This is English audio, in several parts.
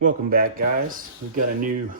Welcome back, guys. We've got a new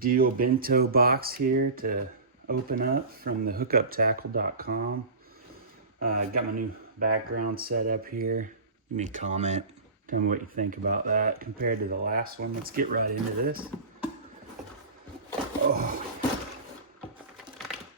deal bento box here to open up from the hookuptackle.com. Got my new background set up here. Give me a comment. Tell me what you think about that compared to the last one. Let's get right into this. Oh,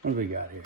what do we got here?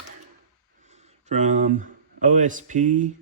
From OSP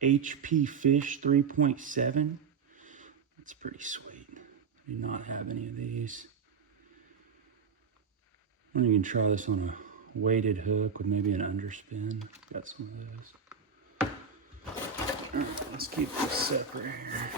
HP Fish 3.7. That's pretty sweet. Do not have any of these. And you can try this on a weighted hook with maybe an underspin. Got some of those. All right, let's keep this separate here.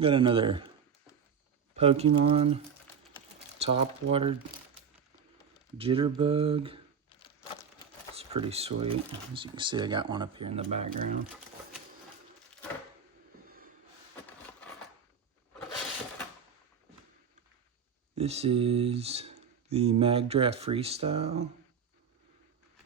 Got another Pokemon topwater jitterbug. It's pretty sweet. As you can see, I got one up here in the background. This is the Magdraft Freestyle.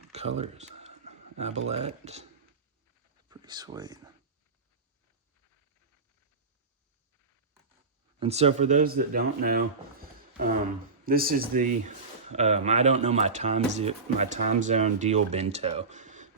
What color is that? Abalette. Pretty sweet. And so for those that don't know, this is the I don't know my time zone deal bento.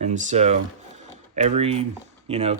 And so every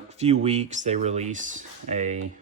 few weeks they release a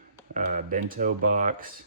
bento box.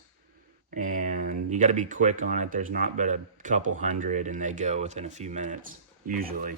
And you got to be quick on it. There's not but a couple hundred, and they go within a few minutes, usually.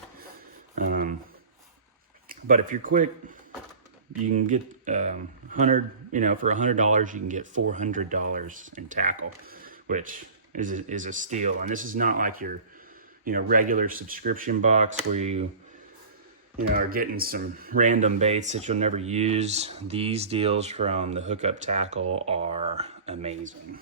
But if you're quick, you can get 100. For $100, you can get $400 in tackle, which is a steal. And this is not like your regular subscription box where you are getting some random baits that you'll never use. These deals from the Hookup Tackle are amazing.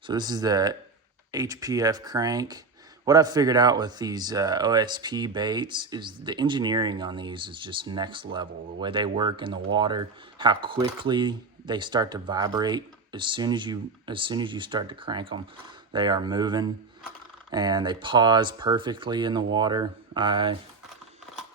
So this is the HPF crank. What I've figured out with these OSP baits is the engineering on these is just next level. The way they work in the water, how quickly they start to vibrate. As soon as you start to crank them, they are moving, and they pause perfectly in the water. I'm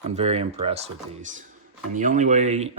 very impressed with these. And the only way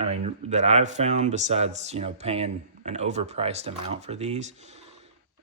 that I've found, besides paying an overpriced amount for these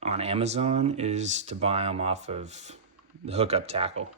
on Amazon, is to buy them off of the Hookup Tackle.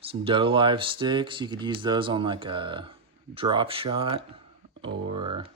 Some doe live sticks. You could use those on like a drop shot, or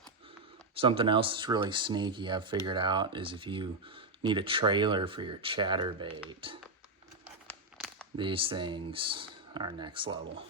something else that's really sneaky I've figured out is if you need a trailer for your chatterbait. These things are next level.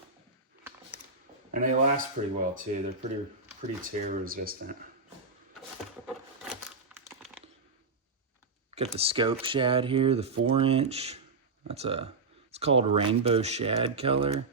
And they last pretty well too. They're pretty tear resistant. Got the scope shad here, the 4-inch. It's called rainbow shad color.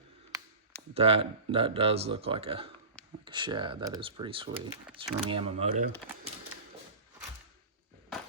That does look like a shad. That is pretty sweet. It's from Yamamoto. All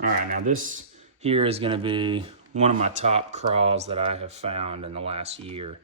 right, now this here is gonna be one of my top craws that I have found in the last year.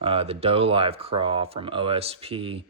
The Doe Live craw from OSP.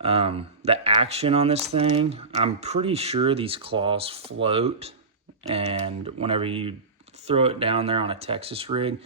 The action on this thing, I'm pretty sure these claws float, and whenever you throw it down there on a Texas rig,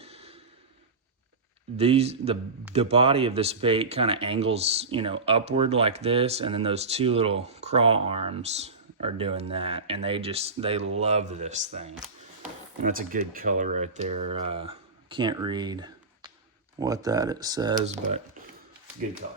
the body of this bait kind of angles upward like this, and then those two little craw arms are doing that, and they love this thing. And that's a good color right there. Can't read what that it says, but good color.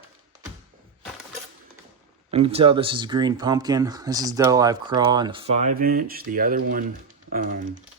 I can tell this is green pumpkin. This is Doe Live craw in the 5-inch. The other one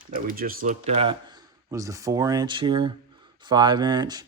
that we just looked at was the 4-inch here, 5-inch.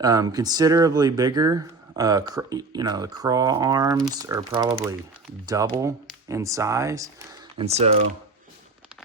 Considerably bigger. The craw arms are probably double in size, and so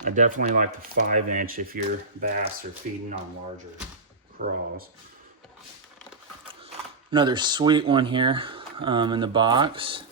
I definitely like the 5-inch if your bass are feeding on larger craws. Another sweet one here in the box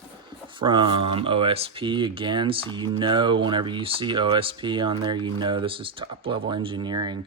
from OSP again. So whenever you see OSP on there, this is top level engineering.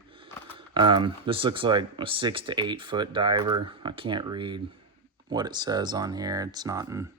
This looks like a 6 to 8 foot diver. I can't read what it says on here. It's not in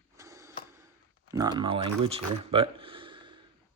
my language here, but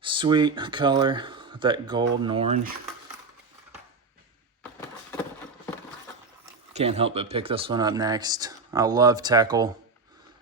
sweet color with that gold and orange. Can't help but pick this one up next. I love Tackle.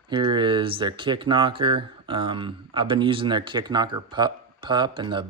Here is their kick knocker. I've been using their kick knocker pup in the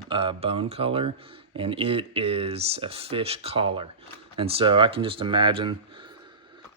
bone color, and it is a fish collar. And so I can just imagine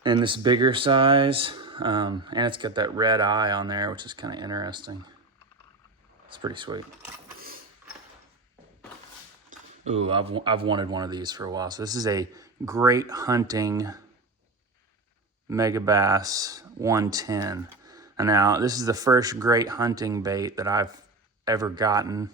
in this bigger size, and it's got that red eye on there, which is kind of interesting. It's pretty sweet. Ooh, I've wanted one of these for a while. So this is a Great Hunting Megabass 110. And now this is the first Great Hunting bait that I've ever gotten.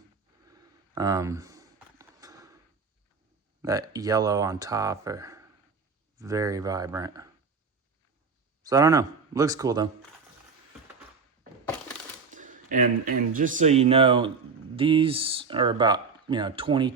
That yellow on top are very vibrant. So I don't know, looks cool though. And just so you know, these are about, you know, $22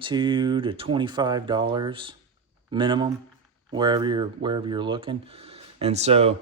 to $25 minimum wherever you're looking. And so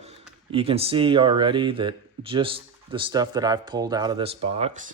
you can see already that just the stuff that I've pulled out of this box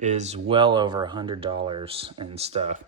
is well over $100 and stuff.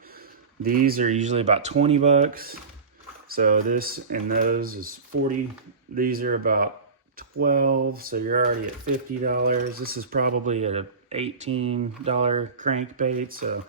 These are usually about 20 bucks. So this and those is 40. These are about 12, so you're already at $50. This is probably a $18 crankbait, so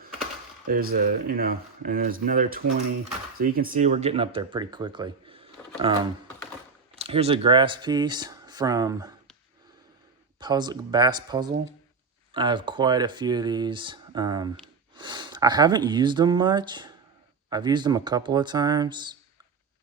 there's a, you know, and there's another 20. So you can see we're getting up there pretty quickly. Here's a grass piece from Bass Puzzle. I have quite a few of these. I haven't used them much. I've used them a couple of times,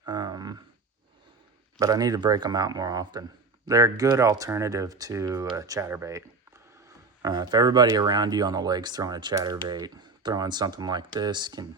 but I need to break them out more often. They're a good alternative to a chatterbait. If everybody around you on the lake's throwing a chatterbait, throwing something like this can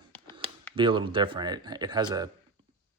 be a little different. It has a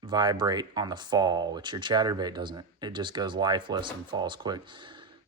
vibrate on the fall, which your chatterbait doesn't. It just goes lifeless and falls quick.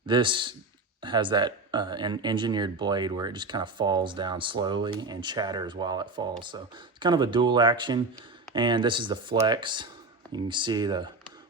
This has that an engineered blade where it just kind of falls down slowly and chatters while it falls. So it's kind of a dual action. And this is the flex. You can see the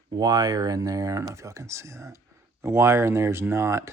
wire in there. I don't know if y'all can see that. The wire in there is not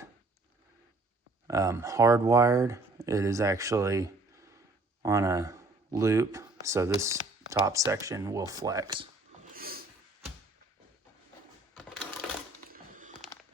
hardwired. It is actually on a loop. So this top section will flex.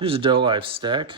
Here's a Doe Life Stack.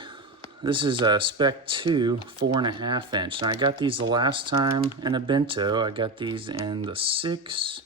This is a Spec 2 4.5 inch. And I got these the last time in a Bento. I got these in the 6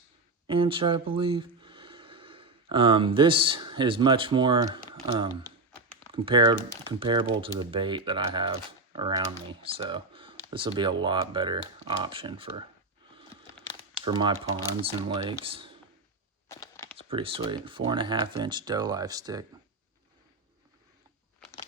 inch, I believe. This is much more comparable to the bait that I have around me. So this will be a lot better option for my ponds and lakes. It's pretty sweet. 4.5 inch Doe Life stick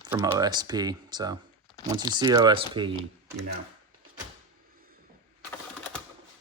from OSP. So once you see OSP, you know.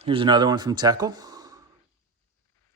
Here's another one from Tackle.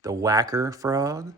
The Whacker Frog.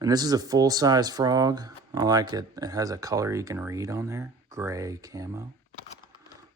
And this is a full-size frog. I like it. It has a color you can read on there. Gray camo.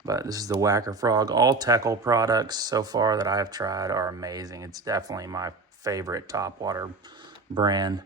But this is the Whacker Frog. All Tackle products so far that I've tried are amazing. It's definitely my favorite topwater brand.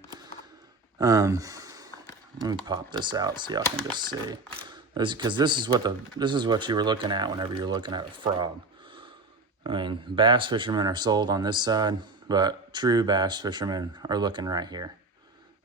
Let me pop this out so y'all can just see. Because this is what you were looking at whenever you're looking at a frog. I mean, bass fishermen are sold on this side, but true bass fishermen are looking right here.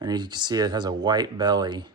And you can see it has a white belly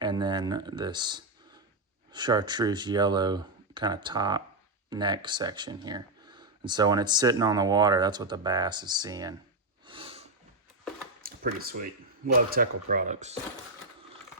and then this chartreuse yellow kind of top neck section here. And so when it's sitting on the water, that's what the bass is seeing. Pretty sweet. Love Tackle products.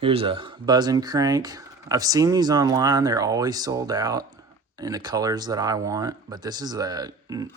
Here's a buzzing crank. I've seen these online. They're always sold out in the colors that I want, but this is a kind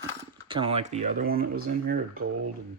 of like the other one that was in here, gold and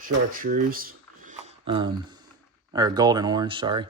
chartreuse, or gold and orange, sorry.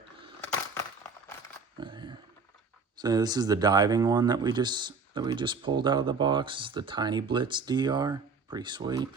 Right here. So this is the diving one that we just pulled out of the box. It's the Tiny Blitz DR, pretty sweet.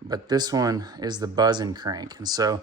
But this one is the buzzing crank, and so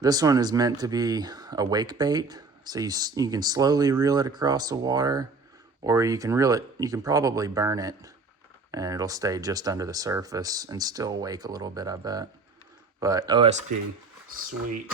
this one is meant to be a wake bait. So you can slowly reel it across the water, or you can reel it, you can probably burn it and it'll stay just under the surface and still wake a little bit, I bet. But OSP, sweet.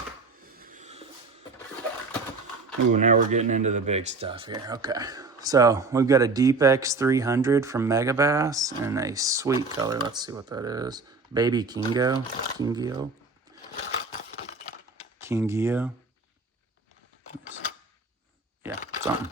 Ooh, now we're getting into the big stuff here. Okay, so we've got a Deep X 300 from Megabass and a sweet color. Let's see what that is. Baby Kingo. Kingio. Yeah, something.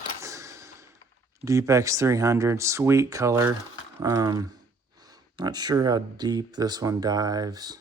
Deep X300, sweet color. Not sure how deep this one dives,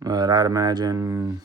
but I'd imagine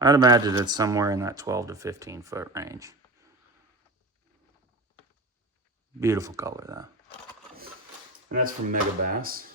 it's somewhere in that 12 to 15 foot range. Beautiful color though. And that's from Mega Bass.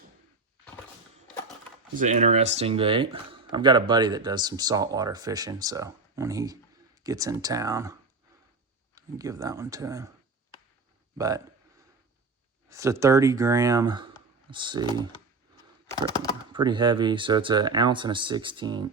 It's an interesting bait. I've got a buddy that does some saltwater fishing, so when he gets in town, I'll give that one to him. But it's a 30 gram, let's see, pretty heavy. So it's an ounce and a 1/16.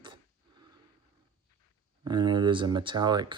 And it is a metallic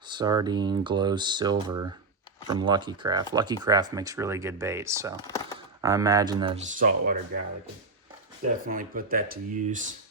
sardine glow silver from Lucky Craft. Lucky Craft makes really good baits, so I imagine there's a saltwater guy that could definitely put that to use.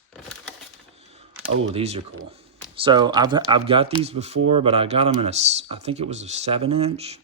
Oh, these are cool. So I've got these before, but I got them in I think it was a 7-inch.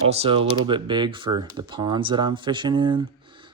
Also a little bit big for the ponds that I'm fishing in.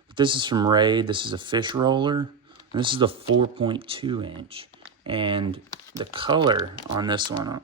But this is from Raid. This is a fish roller. And this is the 4.2-inch. And the color on this one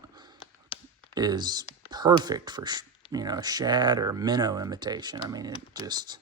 is perfect for, you know, shad or minnow imitation. I mean, it's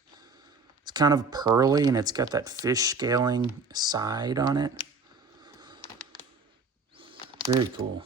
kind of pearly and it's got that fish scaling side on it. Very cool.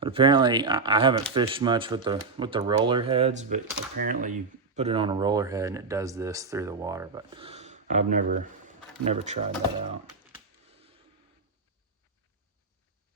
But apparently, I haven't fished much with the roller heads, but apparently you put it on a roller head and it does this through the water. But I've never tried that out.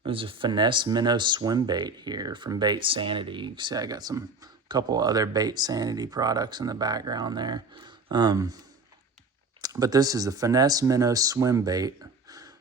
There's a finesse minnow swim bait here from Bait Sanity. You can see I got a couple other Bait Sanity products in the background there. But this is the finesse minnow swim bait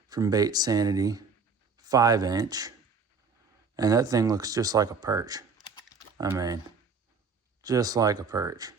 from Bait Sanity, 5-inch. And that thing looks just like a perch. I mean, just like a perch.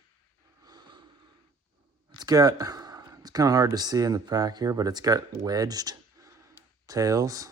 It's kind of hard to see in the pack here, but it's got wedged tails.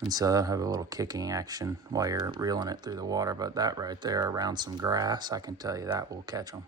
And so that'll have a little kicking action while you're reeling it through the water. But that right there around some grass, I can tell you that will catch them.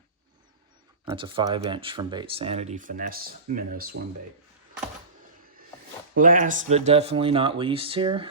That's a 5-inch from Bait Sanity finesse minnow swim bait. Last but definitely not least here,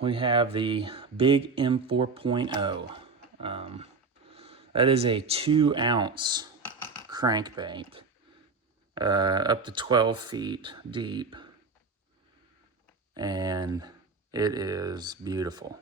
we have the Big M 4.0. That is a 2-ounce crankbait, up to 12 feet deep. And it is beautiful.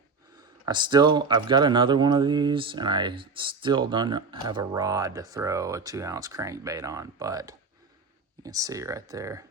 I've got another one of these and I still don't have a rod to throw a 2-ounce crankbait on, but you can see right there.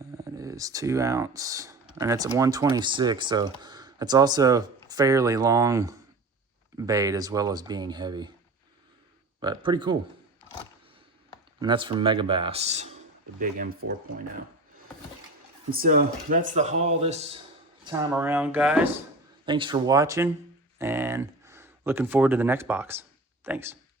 That is 2 ounce and it's a 126. So it's also fairly long bait as well as being heavy, but pretty cool. And that's from Mega Bass, the Big M 4.0. And so that's the haul this time around, guys. Thanks for watching and looking forward to the next box. Thanks.